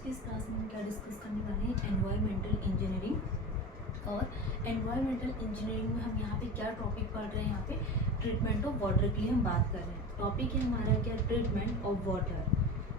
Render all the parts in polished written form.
आज की इस क्लास में हम क्या डिस्कस करने वाले हैं, एनवायरमेंटल इंजीनियरिंग। और एनवायरमेंटल इंजीनियरिंग में हम यहाँ पे क्या टॉपिक पढ़ रहे हैं, यहाँ पे ट्रीटमेंट ऑफ वाटर के लिए हम बात कर रहे हैं। टॉपिक है हमारा क्या, ट्रीटमेंट ऑफ वाटर।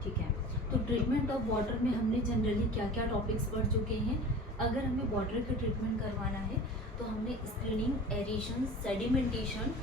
ठीक है, तो ट्रीटमेंट ऑफ वाटर में हमने जनरली क्या क्या टॉपिक्स पढ़ चुके हैं। अगर हमें वाटर का ट्रीटमेंट करवाना है तो हमने स्क्रीनिंग, एरेशन, सेडिमेंटेशन,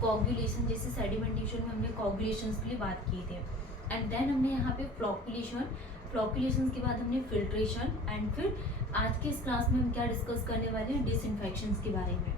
कोगुलेशन, जैसे सेडिमेंटेशन में हमने कोगुलेशन के लिए बात की थी। एंड देन हमने यहाँ पे फ्लॉकुलेशन के बाद हमने फिल्ट्रेशन, एंड फिर आज के इस क्लास में हम क्या डिस्कस करने वाले हैं, डिसइंफेक्शन के बारे में।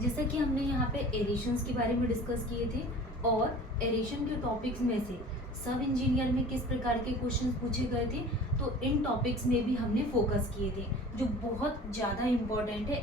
जैसे कि हमने यहाँ पे एरेशन के बारे में डिस्कस किए थे, और एरेशन के टॉपिक्स में से सब इंजीनियर में किस प्रकार के क्वेश्चंस पूछे गए थे, तो इन टॉपिक्स में भी हमने फोकस किए थे, जो बहुत ज़्यादा इम्पोर्टेंट है।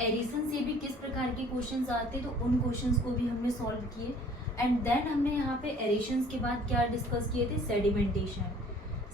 एरेशन से भी किस प्रकार के क्वेश्चंस आते, तो उन क्वेश्चंस को भी हमने सॉल्व किए। एंड देन हमने यहाँ पे एरेशन के बाद क्या डिस्कस किए थे,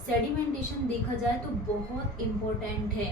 सेडिमेंटेशन देखा जाए तो बहुत इम्पोर्टेंट है।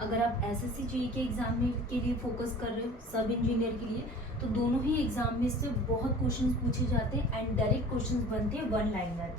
अगर आप एसएससी जेईई के एग्जाम में के लिए फोकस कर रहे हो, सब इंजीनियर के लिए, तो दोनों ही एग्जाम में से बहुत क्वेश्चंस पूछे जाते हैं एंड डायरेक्ट क्वेश्चंस बनते हैं वन लाइनर।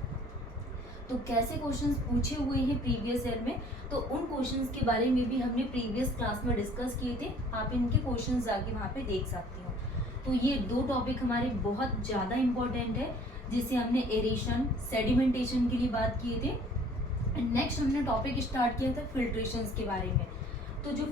तो कैसे क्वेश्चंस पूछे हुए हैं प्रीवियस ईयर में, तो उन क्वेश्चंस के बारे में भी हमने प्रीवियस क्लास में डिस्कस किए थे। आप इनके क्वेश्चंस जाके वहाँ पे देख सकते हो। तो ये दो टॉपिक हमारे बहुत ज़्यादा इम्पोर्टेंट है, जिसे हमने एरेशन, सेडिमेंटेशन के लिए बात किए थे। नेक्स्ट हमने टॉपिक स्टार्ट किया था फिल्ट्रेशन के बारे में। तो जो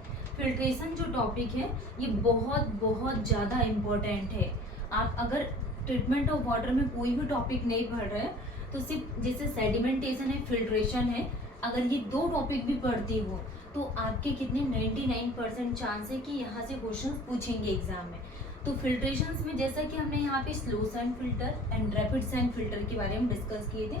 फिल्ट्रेशन जो टॉपिक है, ये बहुत ज़्यादा इम्पोर्टेंट है। आप अगर ट्रीटमेंट ऑफ वाटर में कोई भी टॉपिक नहीं पढ़ रहे हैं, तो सिर्फ जैसे सेडिमेंटेशन है, फिल्ट्रेशन है, अगर ये दो टॉपिक भी पढ़ती हो तो आपके कितने 99% चांस है कि यहाँ से क्वेश्चन पूछेंगे एग्जाम में। तो फिल्ट्रेशंस में जैसा कि हमने यहाँ पे slow sand filter and rapid sand filter के बारे में डिस्कस किए थे,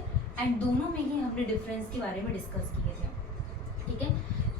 एंड दोनों में ही हमने डिफरेंस के बारे में डिस्कस किए थे। ठीक है,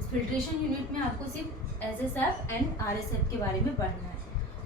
फिल्ट्रेशन यूनिट में आपको सिर्फ एसएसएफ एंड आरएसएफ के बारे में पढ़ना है।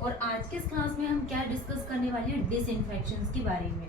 और आज के इस क्लास में हम क्या डिस्कस करने वाले हैं, डिसइंफेक्शन के बारे में।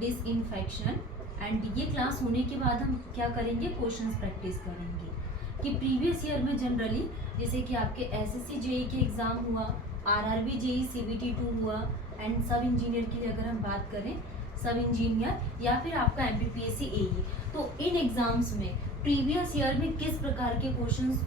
डिसइंफेक्शन, एंड ये क्लास होने के बाद हम क्या करेंगे, क्वेश्चंस प्रैक्टिस करेंगे कि प्रीवियस ईयर में जनरली जैसे कि आपके एसएससी जेईई के एग्जाम हुआ, आरआरबी जेईई सीबीटी 2 हुआ, एंड सब इंजीनियर के लिए अगर हम बात करें, सब इंजीनियर या फिर आपका एमपीपीएससी एई, तो इन एग्जाम्स में प्रीवियस ईयर में किस प्रकार के क्वेश्चंस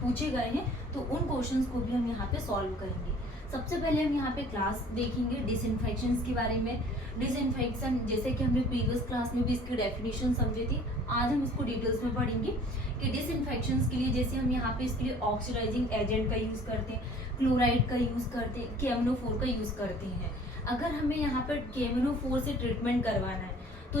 पूछे गए हैं, तो उन क्वेश्चंस को भी हम यहाँ पे सॉल्व करेंगे। सबसे पहले हम यहाँ पे क्लास देखेंगे डिसइंफेक्शन के बारे में। डिसइंफेक्शन जैसे कि हमने प्रीवियस क्लास में भी इसकी डेफिनेशन समझी थी, आज हम इसको डिटेल्स में पढ़ेंगे कि डिसइंफेक्शन के लिए जैसे हम यहाँ पे इसके लिए ऑक्सीडाइजिंग एजेंट का यूज़ करते हैं, क्लोराइड का यूज़ करते हैं, KMnO4 का यूज़ करते हैं। अगर हमें यहाँ पर KMnO4 से ट्रीटमेंट करवाना है तो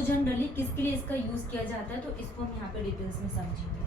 जनरली किसके लिए इसका यूज़ किया जाता है, तो इसको हम यहाँ पे डिटेल्स में समझेंगे।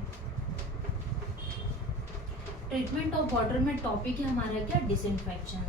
ट्रीटमेंट ऑफ वाटर में टॉपिक है हमारा क्या, डिसइंफेक्शन।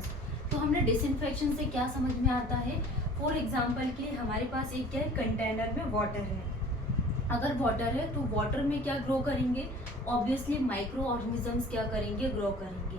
तो हमने डिसइंफेक्शन से क्या समझ में आता है, फॉर एग्जांपल के लिए हमारे पास एक क्या है, कंटेनर में वाटर है। अगर वाटर है तो वाटर में क्या ग्रो करेंगे, ऑब्वियसली माइक्रो ऑर्गेनिजम्स क्या करेंगे, ग्रो करेंगे।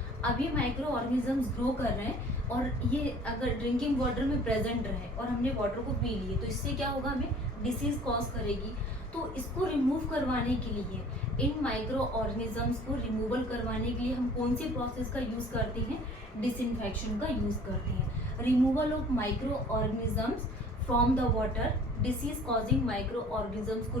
अभी माइक्रो ऑर्गेनिजम्स ग्रो कर रहे हैं, और ये अगर ड्रिंकिंग वाटर में प्रेजेंट रहे और हमने वाटर को पी लिए, तो इससे क्या होगा, हमें डिसीज कॉज करेगी। तो इसको रिमूव करवाने के लिए, इन माइक्रो ऑर्गेनिजम्स को रिमूवल करवाने के लिए हम कौन सी प्रोसेस का यूज़ करते हैं, डिसइंफेक्शन का यूज़ करते हैं। Removal of microorganisms from the water, disease causing micro organisms को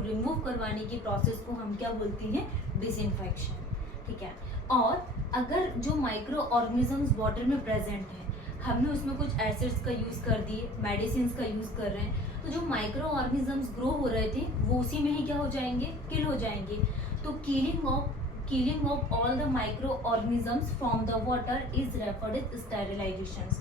रिमूव करवाने की प्रोसेस को हम क्या बोलते हैं, डिसइंफेक्शन। ठीक है, और अगर जो माइक्रो ऑर्गेनिजम्स वाटर में प्रेजेंट है, हमने उसमें कुछ एसिड्स का यूज़ कर दिए, मेडिसिन का यूज़ कर रहे हैं, तो जो माइक्रो ऑर्गेनिजम्स ग्रो हो रहे थे वो उसी में ही क्या हो जाएंगे, किल हो जाएंगे। तो killing of all the microorganisms from the water is referred as sterilisation.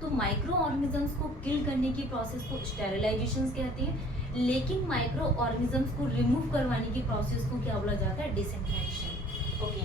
तो माइक्रो ऑर्गेनिजम्स को किल करने की प्रोसेस को स्टेरिलाइजेशन कहते हैं, लेकिन माइक्रो ऑर्गेनिजम्स को रिमूव करवाने की प्रोसेस को क्या बोला जाता है, डिसइंफेक्शन। ओके,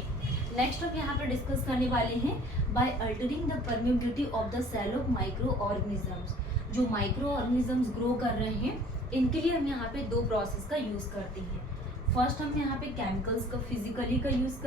नेक्स्ट हम यहाँ पे डिस्कस करने वाले हैं by altering the permeability of the cell of microorganisms. जो माइक्रो ऑर्गेनिजम्स ग्रो कर रहे हैं, इनके लिए हम यहाँ पे दो प्रोसेस का यूज़ करते हैं। फर्स्ट हम यहाँ पे केमिकल्स का, फिजिकली का यूज़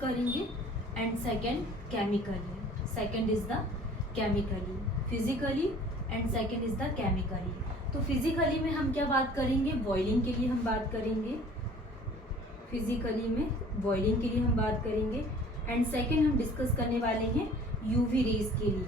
करेंगे, and second chemically. Second is the chemically, physically and second is the chemically. तो फिजिकली में हम क्या बात करेंगे, बॉइलिंग के लिए हम बात करेंगे, फिजिकली में बॉइलिंग के लिए हम बात करेंगे, एंड सेकेंड हम डिस्कस करने वाले हैं यूवी रेज के लिए,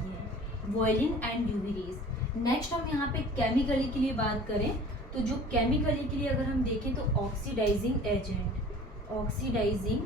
boiling and UV rays. Next हम यहाँ पे केमिकली के लिए बात करें तो जो केमिकली के लिए अगर हम देखें तो oxidising agent, oxidising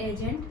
agent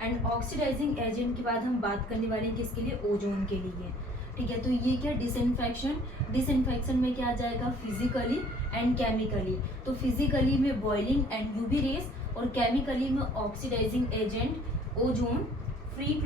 and oxidising agent के बाद हम बात करने वाले हैं किसके लिए, ओजोन के लिए। ठीक है, तो ये क्या डिसइंफेक्शन, डिसइंफेक्शन में क्या आ जाएगा, फिजिकली एंड केमिकली। तो फिजिकली में बॉइलिंग एंड यूवी रेस और केमिकली में oxidising agent ozone, free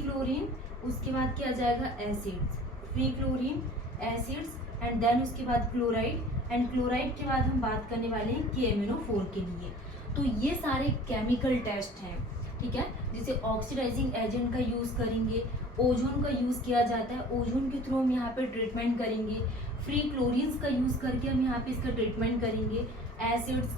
chlorine, उसके बाद क्या आ जाएगा acids, free chlorine, acids and then उसके बाद क्लोराइड, एंड क्लोराइड के बाद हम बात करने वाले हैं KMnO4 के लिए। तो ये सारे केमिकल टेस्ट हैं, ठीक है, जिसे ऑक्सीडाइजिंग एजेंट का यूज़ करेंगे, ओजोन का यूज़ किया जाता है, ओजोन के थ्रू हम यहाँ पे ट्रीटमेंट करेंगे, फ्री क्लोरीन्स का यूज़ करके हम यहाँ पे इसका ट्रीटमेंट करेंगे, acids,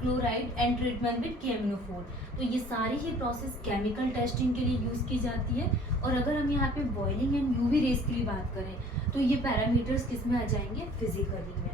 chloride and treatment with KMnO4। तो ये सारी ही प्रोसेस केमिकल टेस्टिंग के लिए यूज़ की जाती है। और अगर हम यहाँ पे बॉइलिंग एंड यूवी रेस के लिए बात करें तो ये पैरामीटर्स किस में आ जाएंगे, फिजिकली में।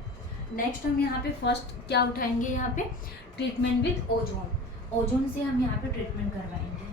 नेक्स्ट हम यहाँ पे फर्स्ट क्या उठाएंगे, यहाँ पे ट्रीटमेंट विद ओजोन, ओजोन से हम यहाँ पे ट्रीटमेंट करवाएंगे।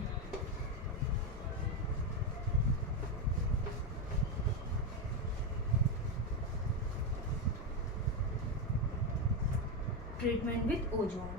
Treatment with ozone,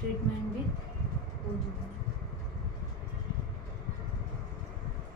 treatment with ozone.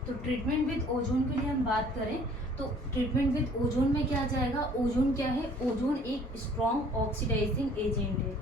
तो ट्रीटमेंट विद ओजोन के लिए हम बात करें तो ट्रीटमेंट विद ओजोन में क्या आ जाएगा, ओजोन क्या है, ओजोन एक स्ट्रॉन्ग ऑक्सीडाइजिंग एजेंट है,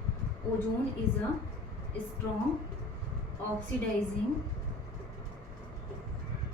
ozone is a strong oxidising,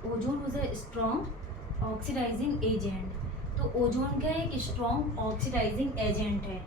ozone is a strong oxidising agent. तो ओजोन क्या एक स्ट्रॉन्ग ऑक्सीडाइजिंग एजेंट है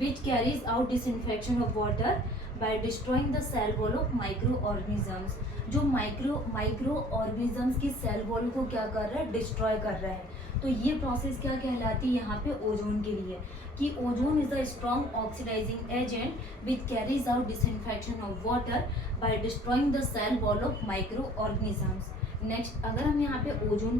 which carries out disinfection of water by destroying the cell wall of microorganisms। जो micro organisms की cell wall को क्या कर रहा है, डिस्ट्रॉय कर रहा है। तो ये प्रोसेस क्या कहलाती है यहाँ पे ओजोन के लिए, कि ozone is a strong oxidising agent which carries out disinfection of water by destroying the cell wall of microorganisms. Next अगर हम यहाँ पे ओजोन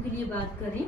के लिए बात करें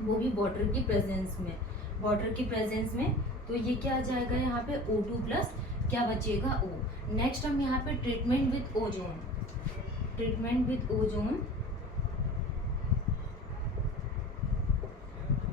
वो भी वाटर की प्रेजेंस में, वाटर की प्रेजेंस में, तो ये क्या आ जाएगा यहाँ पे O2 प्लस क्या बचेगा O। नेक्स्ट हम यहाँ पे treatment with ozone, treatment with ozone,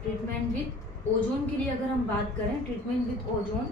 treatment with ozone के लिए अगर हम बात करें treatment with ozone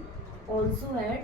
also add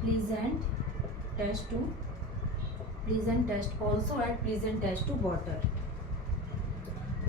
pleasant taste to water,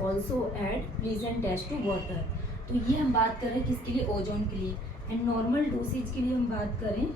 also add pleasant taste to water. तो ये हम बात कर रहे हैं किसके लिए, ओजोन के लिए। एंड नॉर्मल डोसेज के लिए हम बात करें,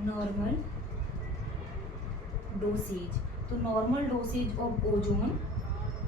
नॉर्मल डोसेज, तो नॉर्मल डोसेज ऑफ ओजोन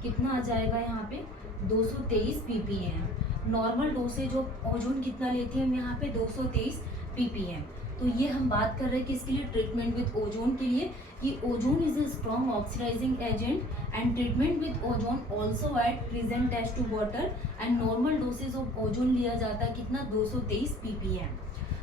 कितना आ जाएगा यहाँ पे 223 ppm। Normal dosage of ozone कितना लेते हैं हम यहाँ पे 223 ppm। तो ये हम बात कर रहे हैं किसके लिए, ट्रीटमेंट विद ओजोन के लिए, कि ozone is a strong oxidising agent and treatment with ozone also add pleasant taste to water and normal dosage of ozone लिया जाता है कितना 223 ppm।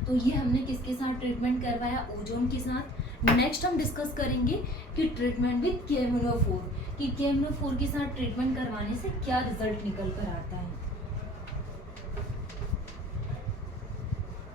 तो ये हमने किसके साथ ट्रीटमेंट करवाया, ओजोन के साथ। नेक्स्ट हम डिस्कस करेंगे कि ट्रीटमेंट विद KMnO4, कि KMnO4 के साथ ट्रीटमेंट करवाने से क्या रिजल्ट निकल कर आता है।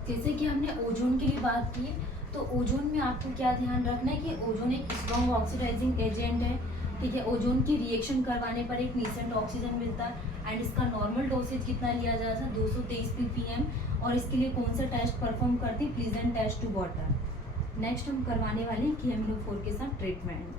जैसे कि हमने ओजोन के लिए बात की, तो ओजोन में आपको क्या ध्यान रखना है कि ओजोन एक स्ट्रॉन्ग ऑक्सीडाइजिंग एजेंट है, ठीक है। ओजोन की रिएक्शन करवाने पर एक नीसेंट ऑक्सीजन मिलता है एंड इसका नॉर्मल डोसेज कितना लिया जाता है 223 ppm। और इसके लिए कौन सा टेस्ट परफॉर्म करती है, pleasant taste to water. Next हम करवाने वाले हैं KMnO4 के साथ ट्रीटमेंट,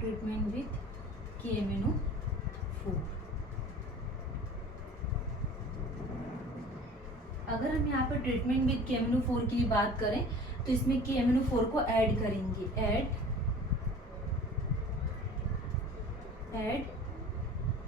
ट्रीटमेंट विद KMnO4। अगर हम यहाँ पर ट्रीटमेंट विद KMnO4 की बात करें तो इसमें KMnO4 को ऐड करेंगे, add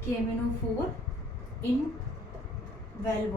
KMnO4 in well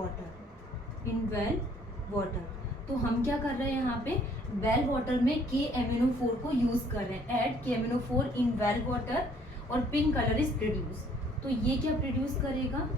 water, तो हम क्या कर रहे हैं यहाँ पे वेल वाटर में KMnO4 को यूज कर रहे हैं, add KMnO4 in well water और पिंक कलर इज प्रोड्यूस। तो ये क्या प्रोड्यूस करेगा,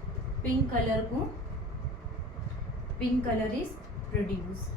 pink colour is produce.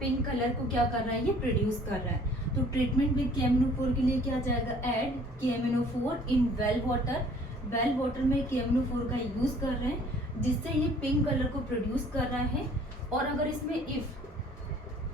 Pink colour को क्या कर रहा है, ये प्रोड्यूस कर रहा है। तो ट्रीटमेंट विद KMnO4 के लिए क्या जाएगा, add KMnO4 in well water. Well water में KMnO4 का यूज कर रहे हैं जिससे ये पिंक कलर को प्रोड्यूस कर रहा है। और अगर इसमें इफ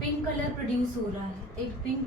पिंक कलर प्रोड्यूस हो रहा है, इफ पिंक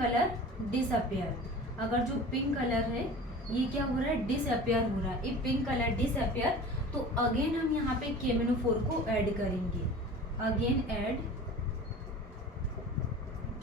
कलर डिसअपियर, अगर जो पिंक कलर है ये क्या हो रहा है, डिसअपियर हो रहा है। इफ पिंक कलर डिसअपियर, तो अगेन हम यहाँ पे KMnO4 को ऐड करेंगे, अगेन ऐड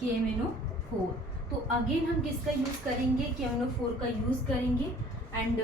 KMnO4। तो अगेन हम किसका यूज करेंगे, KMnO4 का यूज करेंगे। एंड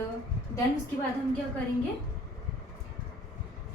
देन उसके बाद हम क्या करेंगे,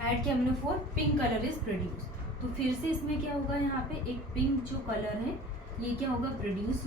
add KMnO4, pink colour is produce. तो फिर से इसमें क्या होगा, यहाँ पे एक पिंक जो कलर है ये क्या होगा, प्रोड्यूस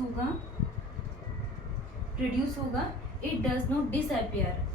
होगा। It does not disappear,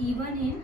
even in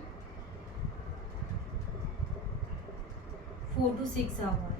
4 to 6 hours.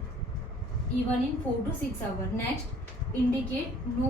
Next, indicates no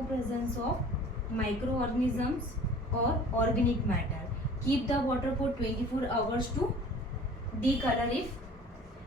presence of microorganisms or organic matter. Keep the water for 24 hours to decolor if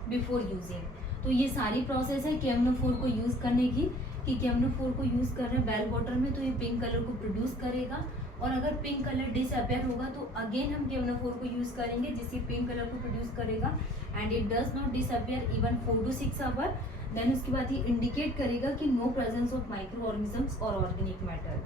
before using. तो ये सारी प्रोसेस है KMnO4 को यूज करने की, कि KMnO4 को use कर रहे हैं वेल वाटर में तो ये पिंक कलर को प्रोड्यूस करेगा। और अगर पिंक कलर डिसअपियर होगा तो अगेन हम KMnO4 को यूज करेंगे जिससे पिंक कलर को प्रोड्यूस करेगा। And it does not disappear even 4 to 6 hour. Then उसके बाद ये इंडिकेट करेगा कि no presence of microorganisms और ऑर्गेनिक मैटर।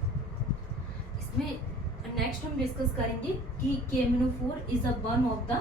इसमें नेक्स्ट हम डिस्कस करेंगे कि KMnO4 is one of the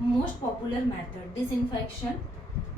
most popular method disinfection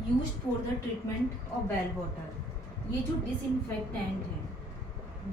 used for the treatment of well water. ये जो डिसइंफेक्टेंट है,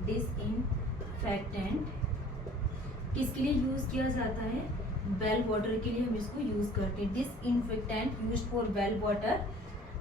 डिसइंफेक्टेंट किसके लिए यूज किया जाता है, वेल वाटर के लिए हम इसको यूज करते हैं। Disinfectant used for well water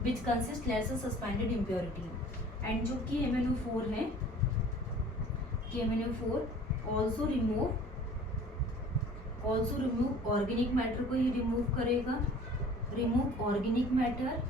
which consist lesser suspended impurity. And जो KMnO4 है, KMnO4 also remove organic matter को ही रिमूव करेगा, remove organic matter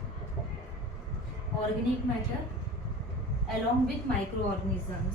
along with microorganisms,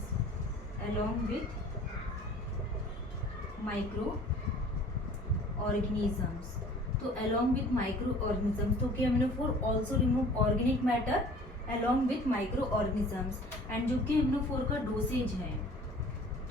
तो along with microorganisms, तो KMnO4 also remove organic matter along with microorganisms। And जो KMnO4 का dosage है,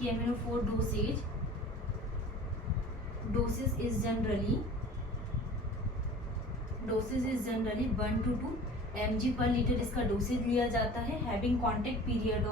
KMnO4 dosage is generally 1 to 2 mg per litre इसका dosage लिया जाता है। Having contact period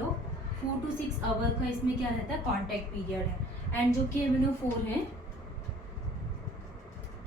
of 4 to 6 hour का इसमें क्या रहता है, कॉन्टेक्ट पीरियड है। एंड जो KMnO4 है,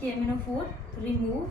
KMnO4 remove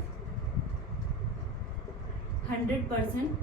100%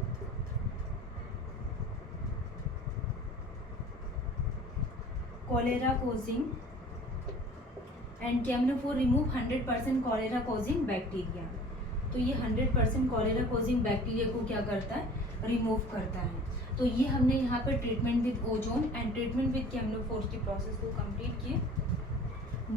cholera causing, and KMnO4 remove 100% cholera causing bacteria. तो ये 100% कॉलेरा कोजिंग बैक्टीरिया को क्या करता है, रिमूव करता है। तो ये हमने यहाँ पर treatment with ozone and treatment with KMnO4 की प्रोसेस को कंप्लीट किए।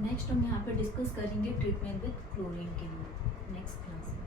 नेक्स्ट हम यहाँ पर डिस्कस करेंगे ट्रीटमेंट विद क्लोरीन के लिए नेक्स्ट क्लास में।